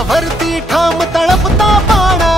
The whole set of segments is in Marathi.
रणावरती ठाम तळपता पाणा,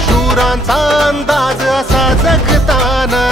शूरांचा अंदाज असा जगताना,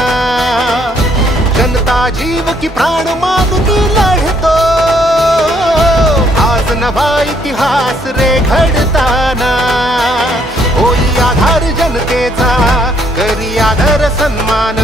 जनता जीव की प्राण मागून लढतो, आज नवा इतिहास रे घडताना, होई आधार जनतेचा करी आदर सन्मान,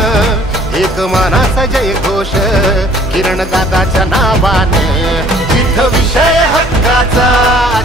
एक मानाचा जय घोष किरण दादाच्या नावानं, जिथं विषय हक्काचा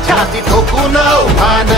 छाती ठोकून आव्हान,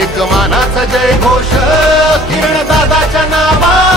एक मानाचा जय घोष किरण दादाच्या नावानं.